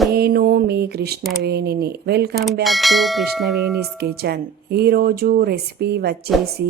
నేను మీ కృష్ణవేణిని. Welcome back to Krishnaveni's kitchen. ఈరోజు రెసిపీ వచ్చేసి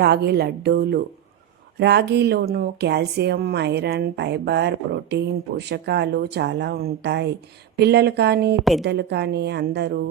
రాగి లడ్డూలు. రాగిలోను కాల్షియం, ఐరన్, ఫైబర్, ప్రోటీన్, పోషకాలు చాలా ఉంటాయి. పిల్లలు కానీ పెద్దలు కానీ అందరూ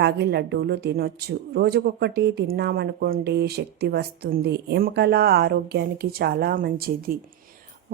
రాగి లడ్డూలు తినొచ్చు. రోజుకొకటి తిన్నామనుకోండి శక్తి వస్తుంది. ఎముకల ఆరోగ్యానికి చాలా మంచిది.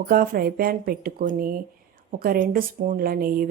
ఒక ఫ్రై ప్యాన్ పెట్టుకొని ఒక 2 స్పూన్ల నెయ్యి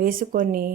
వేసుకొని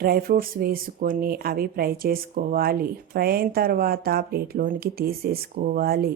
డ్రై ఫ్రూట్స్ వేసుకొని అవి ఫ్రై చేసుకోవాలి. ఫ్రై అయిన తర్వాత ప్లేట్లోనికి తీసేసుకోవాలి.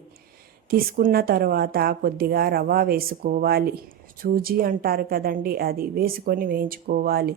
తీసుకున్న తర్వాత కొద్దిగా రవ వేసుకోవాలి. సూజీ అంటారు కదండి, అది వేసుకొని వేయించుకోవాలి.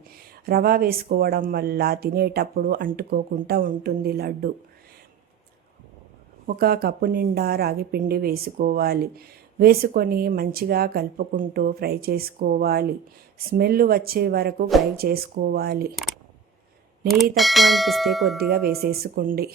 రవ వేసుకోవడం వల్ల తినేటప్పుడు అంటుకోకుండా ఉంటుంది లడ్డు. ఒక కప్పు నిండా రాగి పిండి వేసుకొని మంచిగా కలుపుకుంటూ ఫ్రై చేసుకోవాలి. స్మెల్ వచ్చే వరకు ఫ్రై చేసుకోవాలి. నెయ్యి తక్కువ అనిపిస్తే కొద్దిగా వేసేసుకోండి.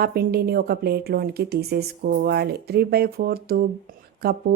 ఆ పిండిని ఒక ప్లేట్లోనికి తీసేసుకోవాలి. 3/4 కప్పు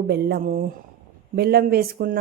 బెల్లం వేసుకున్న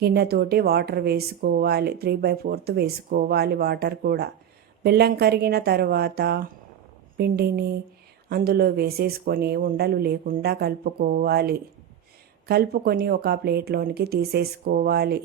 గిన్నెతోటి వాటర్ వేసుకోవాలి. 3/4 వేసుకోవాలి వాటర్ కూడా. బెల్లం కరిగిన తర్వాత పిండిని అందులో వేసేసుకొని ఉండలు లేకుండా కలుపుకొని ఒక ప్లేట్లోనికి తీసేసుకోవాలి.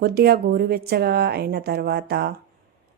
కొద్దిగా గోరువెచ్చగా అయిన తర్వాత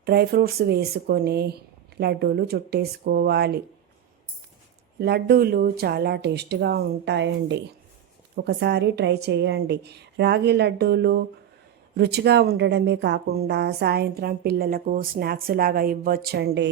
డ్రై ఫ్రూట్స్ వేసుకొని లడ్డూలు చుట్టేసుకోవాలి. లడ్డూలు చాలా టేస్ట్గా ఉంటాయండి. ఒకసారి ట్రై చేయండి. రాగి లడ్డూలు రుచిగా ఉండడమే కాకుండా సాయంత్రం పిల్లలకు స్నాక్స్ లాగా ఇవ్వచ్చండి.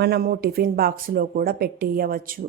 మనము టిఫిన్ బాక్స్లో కూడా పెట్టి ఇవ్వచ్చు.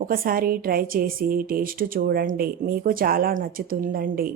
ఒకసారి ట్రై చేసి టేస్ట్ చూడండి, మీకు చాలా నచ్చుతుందండి.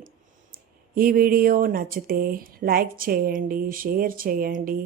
ఈ వీడియో నచ్చితే లైక్ చేయండి, షేర్ చేయండి,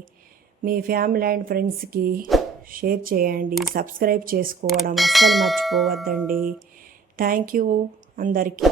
మీ ఫ్యామిలీ అండ్ ఫ్రెండ్స్కి షేర్ చేయండి. సబ్స్క్రైబ్ చేసుకోవడం అస్సలు మర్చిపోవద్దండి. థ్యాంక్ యూ అందరికీ.